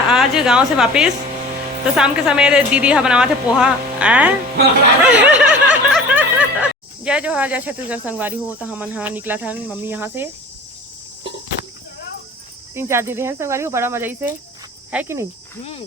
आज गांव से वापस। तो शाम के समय दीदी यहाँ बनावा थे पोहा। जय जोहार, जय छत्तीसगढ़ संगवारी हो। तो हम यहाँ निकला था मम्मी यहाँ से 3-4 दिन रहे संगवारी हो। बड़ा मजा से है कि नहीं?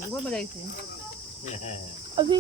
बहुत मजा से। अभी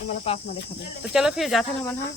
हमारा पास में देखा। तो चलो फिर जाते हैं हम यहाँ।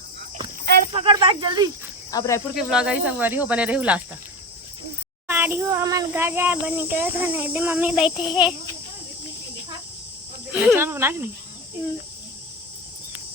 पकड़ बैग जल्दी। अब रायपुर के ब्लॉग आई संगवारी हो, बने रही लास्ट तक। हो हमारे घर जाए बनी करे था नहीं, मम्मी बैठे हैं। बना के नहीं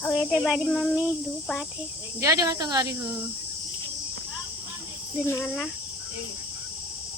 और ये बारी मम्मी धूप आते। जय जोहार संगवारी हो। दिनाना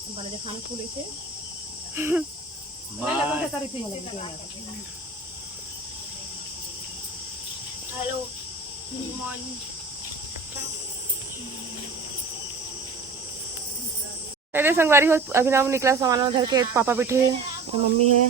बने जे खान फूले से हेलो गुड मॉर्निंग। संगवारी हो अभिनव निकला सामान उधर के। पापा बैठे हैं और मम्मी है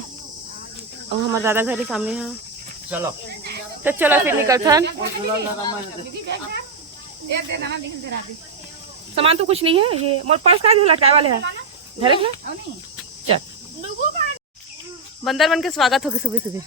और हमारे दादा घर के सामने है। चलो तो चलो फिर निकलते हैं। सामान तो कुछ नहीं है। ये मोर पर्स का लटकाए वाले है धरे ना। चल बंदर बन के स्वागत होगी सुबह सुबह।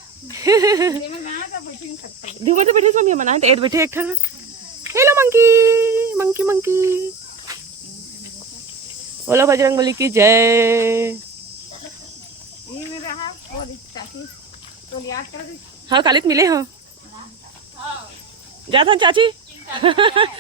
धीमे तो बैठे मम्मी मना है तो बैठे एक। Hello monkey monkey monkey. बोलो बजरंगबली की जय। हाँ कालित मिले हाँ जाता चाची।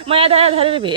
मैं याद आया धरे भी।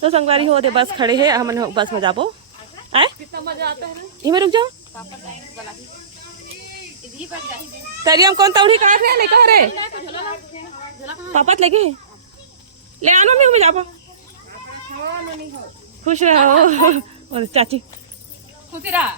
तो संगवारी हो दे बस खड़े है। हम बस में जाबो आए। कितना मजा आता है। इमे रुक जाओ। तरियम कौन तौड़ी काट रहे ले कह रे पापा लेके ले आनो में घूमे जाबो। खुश रहो और चाची खुशी रहा।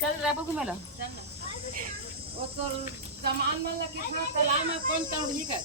चल रायपुर घूमे ला। वो तो सामान मन लगे था तालाब में कौन तौड़ी कर।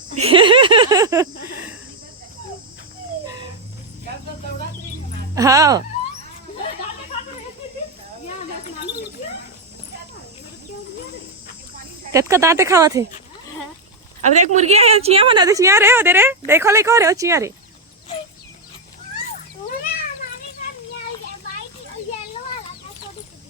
हाँ कतका दांते खावा थे। अब देख मुर्गी है चिया बना दे। चिया रे दे रे देखो ले को रे चिया रे।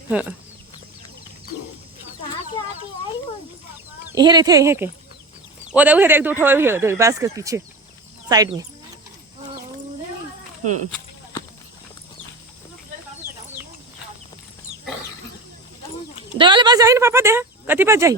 हाँ ये रहते हैं के वो देख देख दो उठा देख बस के पीछे साइड में। दो वाले पास जाही ना पापा दे कति पास जाही।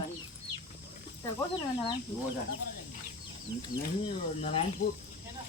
नहीं नारायणपुर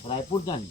रायपुर जानी।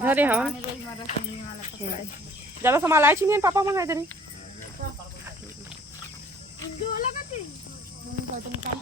घरे हाँ ज्यादा सामान लाए चाहिए पापा मंगाए दे।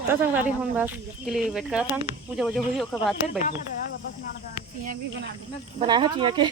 तो संगवारी हम बस के लिए वेट करा था। पूजा वूजा हुई उसके बाद फिर बैठ गए। बनाया है चिया के।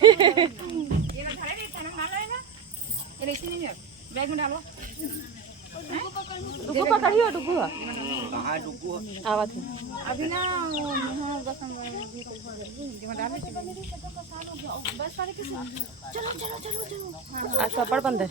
बैग में डालो। डुगू पकड़ी हो डुगू आवत है अभी ना। चलो चलो चलो चलो अच्छा बड़ बंद है।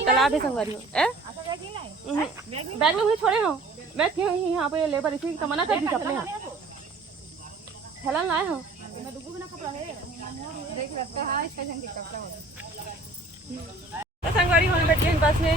तालाब है संगवारी हो। बैग में छोड़े हो बैग क्यों यहाँ पे लेबर इसी का मना कर दी अपने यहाँ थैला लाए हो। संगवारी हो बैठी है बस में।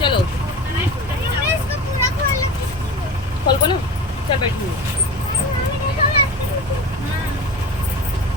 चलो खोल को ना चल बैठी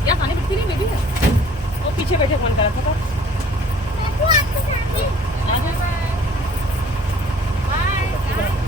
क्या खाने बिकती नहीं बेबी है। वो पीछे बैठे मन करा था।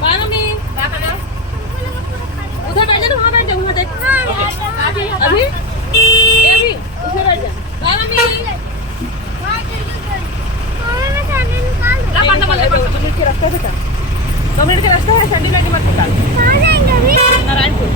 बाय मम्मी उधर बैठ जा। वहाँ बैठ जा वहाँ देख अभी अभी उधर बैठ जा। बाय मम्मी के रास्ता है बेटा 2 मिनट का रास्ता है। सैंडल लगे मत निकाल। नारायणपुर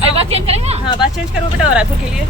बस बात चेंज करें। हाँ बात चेंज करो बेटा रायपुर के लिए।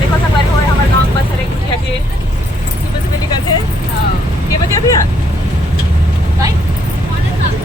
देखो संगवारी हो हमारे गाँव बस हर एक उठिया के सुबह सुबह निकलते हैं। के बजे अभी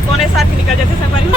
6:45 निकल जाते संगवारी हो।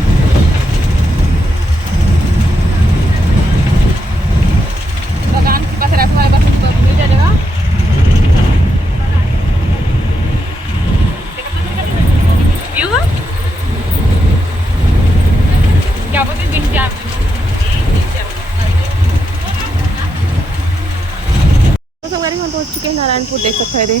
फूड देख सकते हैं।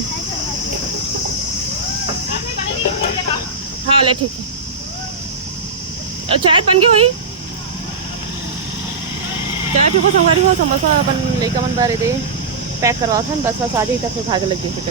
हाँ ले ठीक है। चाय बन गई हुई चाय पीको संगवारी हो समोसा अपन लेकर मन बारे दे पैक करवा था बस बस आज ही तक फिर भाग लग गई फिर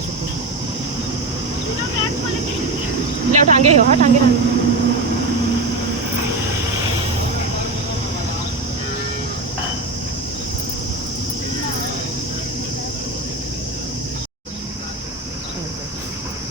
ले टांगे हो। हाँ टांगे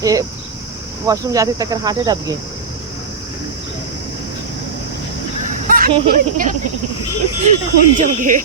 ये वॉशरूम जाते तक हाथे दब गए। खून जम गए।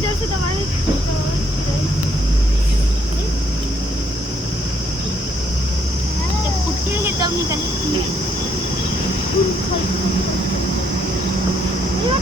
जोर से दबाने तब निकल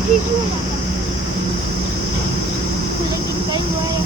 ठीक हो जाता लेकिन कई हुआ है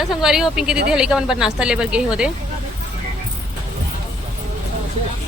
संगवारी हो पिंकी दीदी हली का मन पर नाश्ता लेबर गए होते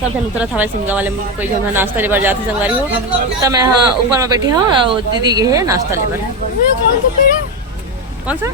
सब जन उतरत हवा सिंगा वाले कोई जन नाश्ता लेबर जाते संगवारी हो तो मैं ऊपर में बैठी हूँ और दीदी गए है नाश्ता लेबर। कौन सा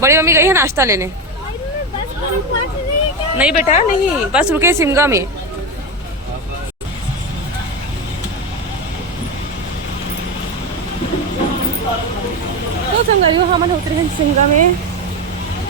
बड़ी मम्मी गई है नाश्ता लेने? नहीं बेटा नहीं बस रुके सिमगा में। तो संगवारी हो हम उतरे हैं सिमगा में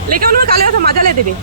लेकिन उनमें काले था मजा ले देवे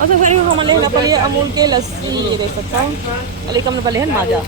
और संगवारी हो हम ले पहले अमूल के लस्सी ये देख सकता हूँ लेकिन पहले है माजा।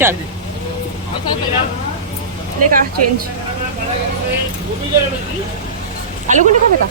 चल लेगा चेंज आलू गुंडे खाबे का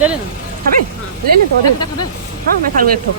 ले लेना खाबे ले ले तो हाँ मैं खा लूँगा एक ठो।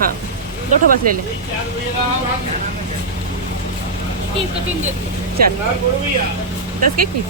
हाँ 2 ठो बस ले ले। चल 10 के पीस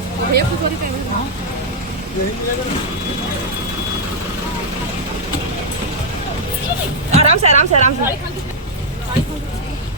आराम से आराम से आराम से।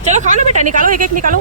चलो खाओ ना बेटा निकालो एक एक निकालो।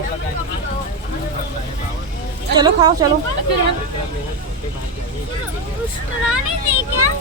चलो खाओ चलो।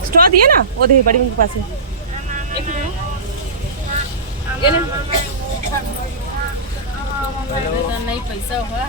स्ट्रॉ दिए ना वो दे बड़ी मम्मी के पास है। ये ले नहीं पैसा हुआ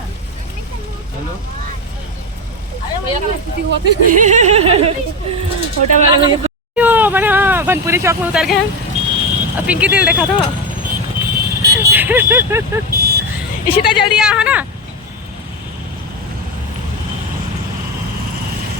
होटल वाले मैंने बनपुरी चौक में उतर गए हैं। अब पिंकी दिल देखा तो इशिता जल्दी आ ना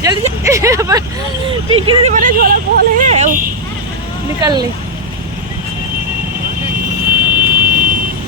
जल्दी पिंकी दीदी बड़े झोला बोल है निकल ले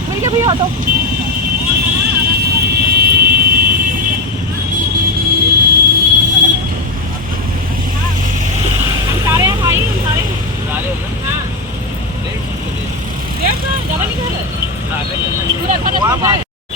भैया भैया तो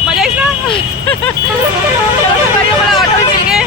मजा इसना ऑटो मिल गए।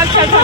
अच्छा अच्छा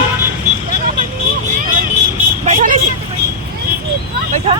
बैठा नहीं बैठा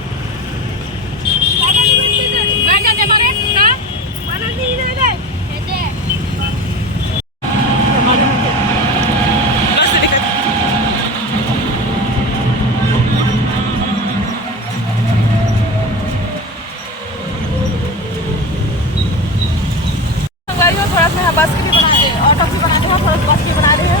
बस की भी बना दे ऑटो की बना दे थोड़ा बस की बना रहे हैं।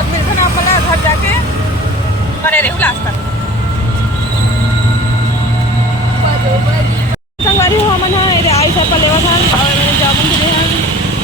अब मिलते ना अपना घर जाके बने रहे लास्ट तक। संगवारी हो मन है आई सब लेवा था और मैंने जामुन भी ले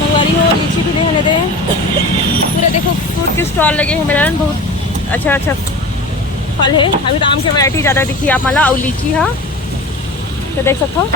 संगवारी हो लीची भी ले दे पूरे देखो फ्रूट के स्टॉल लगे हैं मेरा बहुत अच्छा अच्छा फल है। अभी तो आम की वैरायटी ज़्यादा दिखी आप मला और लीची है तो देख सकते हो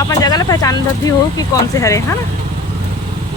अपन जगह पहचान भी हो कि कौन से हरे है ना।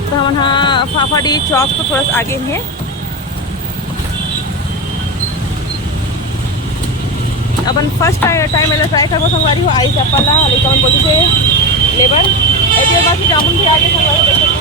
तो हम यहाँ फाफाडी चौक तो थोड़ा सा आगे हैं। अपन फर्स्ट टाइम मेरा ट्राई करबो संगवारी हो आई चप्पल ला लेकिन हम बोलते थे लेबर एतियर बाकी जामुन भी आगे संगवारी देख सकते।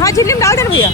हाँ झिल्ली में डाल देना भैया।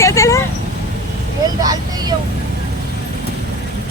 तेल तेल है, तेल डालते ही हो।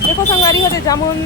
देखो संगवारी होते जामुन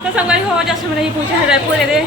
तो संगवारी हो जैसे मैंने ये पूछा है रायपुर दे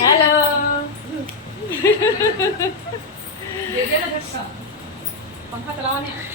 हेलो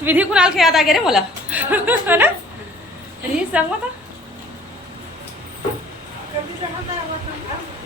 विधि कुणाल के याद आ गया रे बोला है ना री संग मत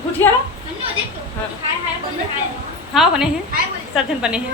गुठिया हाँ बने हैं सब जन बने हैं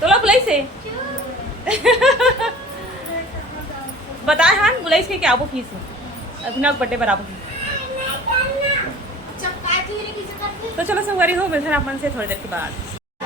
तो लोग बुलाई से बताए हाँ बुलाई के क्या वो फीस है अभिनव बर्थडे बराबर की। तो चलो संगवारी हो मिलते हैं अपन से थोड़ी देर के बाद।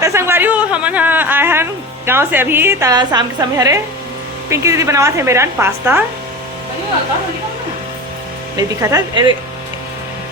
तो संगवारी हो हम आए हैं गांव से अभी शाम के समय हरे पिंकी दीदी बनावा थे मेरा पास्ता नहीं दिखा था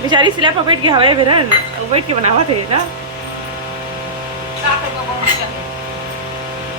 बेचारी सिला पपेट के हवाए मेरा बैठ के बनावा थे ना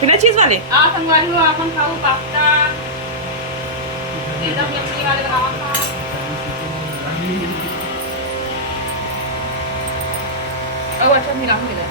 बिना चीज वाले संगवारी हो अपन खाओ पास्ता एकदम यम्मी वाले बनावा था। अब अच्छा मेरा हो गया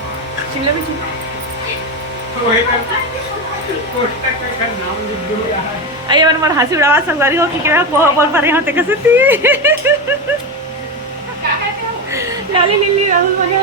शिमला मिर्च आइए मन मन हंसी उड़ावा संगवारी हो कि क्या बोल पा रहे हैं कैसे थी लाली नीली राहुल मजा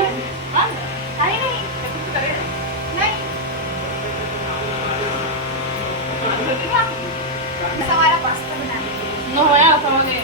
हमारा पास्ता बनाने no voy a favor de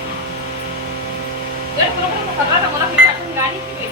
यार तुम लोग को पता था बोला कि काटून गाड़ी की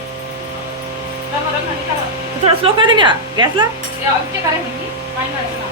ना मरन नहीं कर तो थोड़ा स्लो कर देना गैस ला या अब क्या करें नहीं फाइन करें ना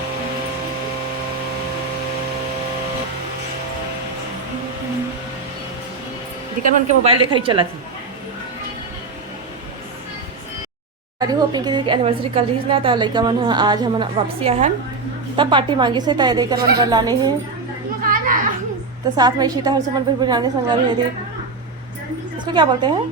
दिक्कत मन के मोबाइल देखा ही चला थी अरे हो पिंकी दीदी की एनिवर्सरी कल रही ना तो लड़का मन आज हम वापसी आया तब पार्टी मांगी से तय देकर मन पर लाने हैं तो साथ में शीता हर्षमन पर बनाने संगवारी है दी इसको क्या बोलते हैं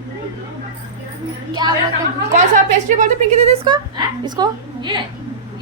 कौन सा पेस्ट्री बोलते हैं पिंकी दीदी इसको इसको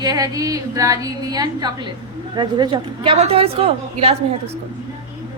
ये है जी ब्राजीलियन चॉकलेट ब्राजीलियन चॉकलेट क्या बोलते हो इसको गिलास में है तो इसको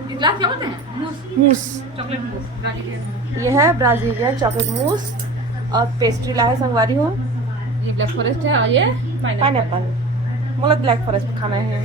गिलास क्या बोलते हैं मूस मूस चॉकलेट मूस ब्राजीलियन ये है ब्राजीलियन चॉकलेट मूस और पेस्ट्री ला है संगवारी हो ये ब्लैक फॉरेस्ट है और ये पाइनएप्पल मतलब ब्लैक फॉरेस्ट खाना है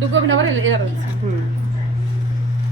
दुगो भी नंबर इधर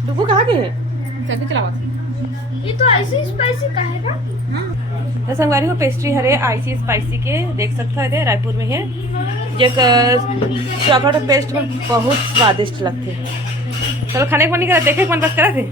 डुगू कहाँ गए चलते चलावा ये तो ऐसे स्पाइसी का है ना तो संगवारी हो पेस्ट्री हरे आईसी स्पाइसी के देख सकते हैं रायपुर में है जो चॉकलेट पेस्ट में बहुत स्वादिष्ट लगते चलो खाने को मन नहीं करा देखे मन बस करा थे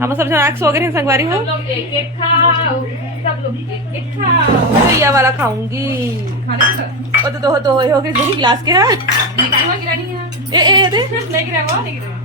हम सब जन आँख सो गए संगवारी हो सब लोग एक एक खाओ सब लोग एक एक खाओ ये वाला खाऊंगी खाने का वो तो दो हो गए दूसरी गिलास के हाँ निकालवा गिरानी है ए दे नहीं गिरा वो नहीं गिरा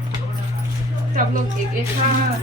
सब लोग एक एक खाओ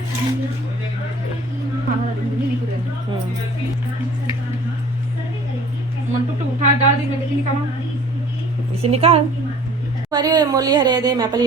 मन टुक उठा डाल दी मैं कितनी कमा इसे निकाल हमारी मोली हरे दे मैं पहले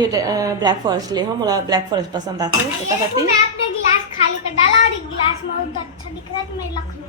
ब्लैक फॉरेस्ट ले हूँ मुझे ब्लैक फॉरेस्ट पसंद आते हैं तो क्या करती मैं अपने गिलास खाली कर डाला और एक गिलास में बहुत अच्छा दिख रहा है तो मैं रख लूँ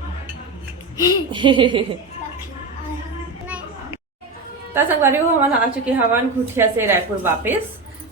तो संगवारी हो हमारा आ चुके हवन घुटिया से रायपुर वापस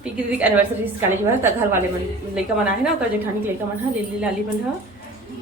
पिंकी दीदी एनिवर्सरी कॉलेज में तो घर वाले मन लड़का मन है ना और जेठानी के लड़का मन है लिल्ली लाली मन है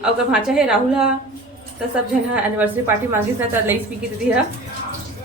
और भाचा है राहुल है तो सब जन है एनिवर्सरी पार्टी मांगी तो लई पिंकी दीदी है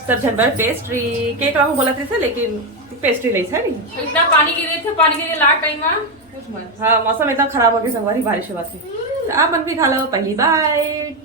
सब जन बर पेस्ट्री केक ला बोला थे लेकिन पेस्ट्री लाई था नहीं। इतना पानी गिरे थे, पानी गिरे लास्ट टाइम में कुछ मत। हाँ मौसम एकदम खराब हो गया संगवारी बारिश हुआ थी। तो आप मन भी खा लो पहली बाइट।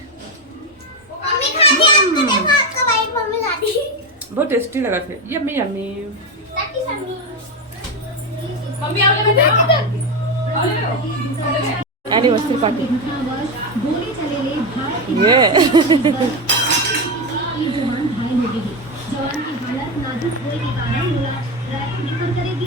मम्मी खा दी, आपको देखो आपका बाइट मम्मी खा दी। बहुत टेस्टी लगा थे, yummy yummy. Lucky mummy mummy आओ ले बेटा। एनिवर्सरी पार्टी ये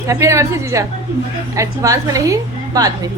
हैप्पी एनिवर्सरी जीजा, एडवांस में नहीं बाद में।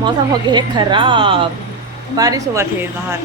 मौसम हो गया है खराब, बारिश हुआ थे बाहर।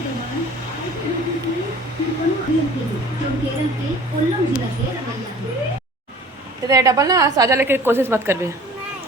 तेरे डबल ना साजा लेके कोशिश मत कर बे,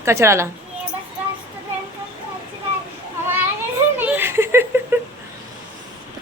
कचरा ला। ये बस रेस्टोरेंट का कचरा है, हमारा घर नहीं।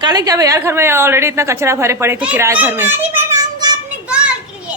काले क्या यार, घर में ऑलरेडी इतना कचरा भरे पड़े तो किराए घर में अलमारी बनाऊंगा अपने डॉल के लिए।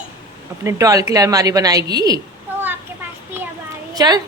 अपने डॉल के लिए अलमारी बनाएगी। तो आपके पास भी अलमारी है। चल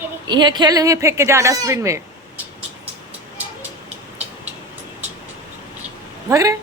मेरी ये खेल लेंगे, फेंक के जा डस्टबिन में। भाग रहे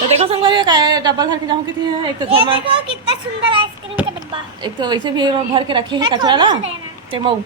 तो देखो संगवारी का डब्बा भर के जाऊँ की थी। एक तो ये घर में, देखो कितना सुंदर आइसक्रीम का डब्बा। एक तो वैसे भी भर के रखे हैं कचरा ला। ते मऊ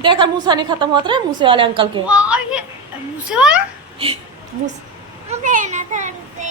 देखा मुँह से नहीं खत्म होता रहे, मुँह से वाले अंकल के वाह ये मुझसे वाला मुँह से- मुझे ना थर्ड से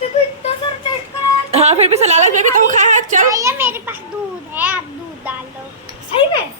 देखो इतना सारा टेस्ट करा। हाँ फिर भी से लालच में भी तो खाया है। चल भैया मेरे पास दूध है, आप दूध डाल दो। सही में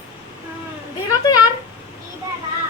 देना तो यार। इधर आ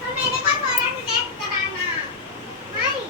तो मेरे को थोड़ा सा टेस्ट कराना। नहीं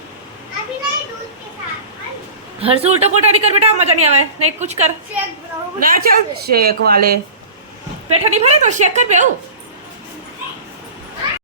अभी नहीं, दूध के साथ। हर से उल्टा पोटा नहीं कर बेटा, मजा नहीं आवे। नहीं कुछ कर शेक बनाओ। ना, चल शेक वाले पेट नहीं भरे तो शेक कर पे आओ।